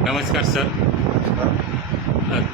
नमस्कार सर.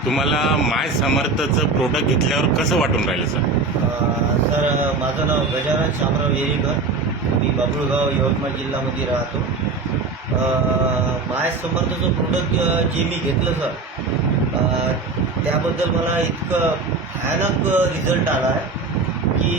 तुम्हाला माय समर्थचं प्रोडक्ट घेतल्यावर कसं वाटून राहिलं सर? सर, माझं नाव गजानन शामराव येरीकर. मी बाबुळगाव यवतमाळ जिल्ह्यामध्ये राहतो. माय समर्थचं प्रोडक्ट जे मी घेतलं सर, त्याबद्दल मला इतकं भयानक रिझल्ट आला आहे की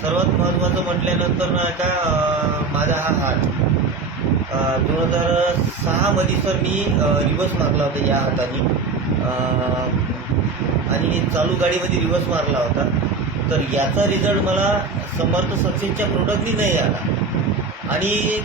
सर्वात महत्त्वाचं म्हटल्यानंतर नाही का, माझा हा हात 2006मध्ये सर मी रिवर्स मारला होता या हाताने, आणि चालू गाडीमध्ये रिवर्स मारला होता. तर याचा रिझल्ट मला समर्थ सक्सेसच्या प्रोडक्टनी नाही आला, आणि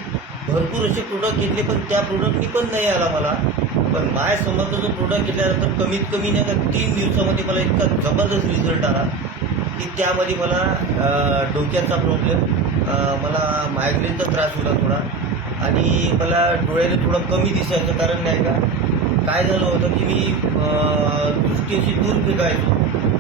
भरपूर असे प्रोडक्ट घेतले पण त्या प्रोडक्टनी पण नाही आला मला. पण माय समर्थचं प्रोडक्ट घेतल्यानंतर कमीत कमी नाही का 3 दिवसामध्ये मला इतका जबरदस्त रिझल्ट आला की त्यामध्ये मला डोक्याचा प्रॉब्लेम, मला मायग्रेनचा त्रास होता थोडा, आणि मला डोळ्याने थोडं कमी दिसायचं. कारण नाही का, काय झालं होतं की मी दृष्टी अशी दूर फेकायचो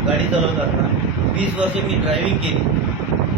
गाडी चालवताना. 20 वर्ष मी ड्रायव्हिंग केली,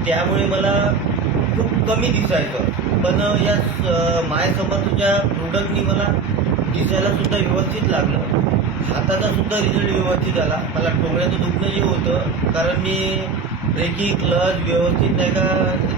त्यामुळे मला खूप कमी दिसायचं. पण या माय समर्थच्या प्रोडक्टनी मला दिसायलासुद्धा व्यवस्थित लागलं, हाताचासुद्धा रिझल्ट व्यवस्थित आला. मला टोंगळ्याचं दुखणं जे होतं, कारण मी ब्रेकिंग क्लच व्यवस्थित नाही का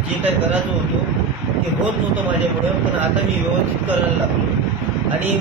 जे काय करायचं होतं ते होत नव्हतं माझ्यामुळं, पण आता मी व्यवस्थित करायला लागलो. आणि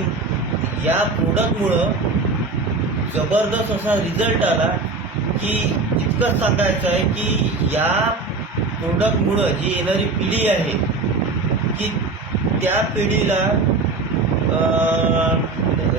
या प्रोडक्टमुळं जबरदस्त असा रिझल्ट आला की इतकंच सांगायचं आहे की या प्रोडक्टमुळं जी येणारी पिढी आहे की त्या पिढीला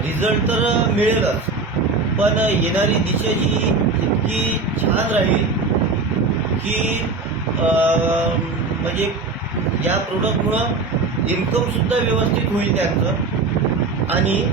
रिझल्ट तर मिळेलच, पण येणारी दिशा जी इतकी छान राहील की म्हणजे या प्रोडक्टमुळं इन्कमसुद्धा व्यवस्थित होईल त्यांचं, आणि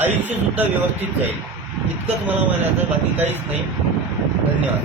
आयुष्यसुद्धा व्यवस्थित जाईल. इतकंच मला म्हणायचं, बाकी काहीच नाही. धन्यवाद.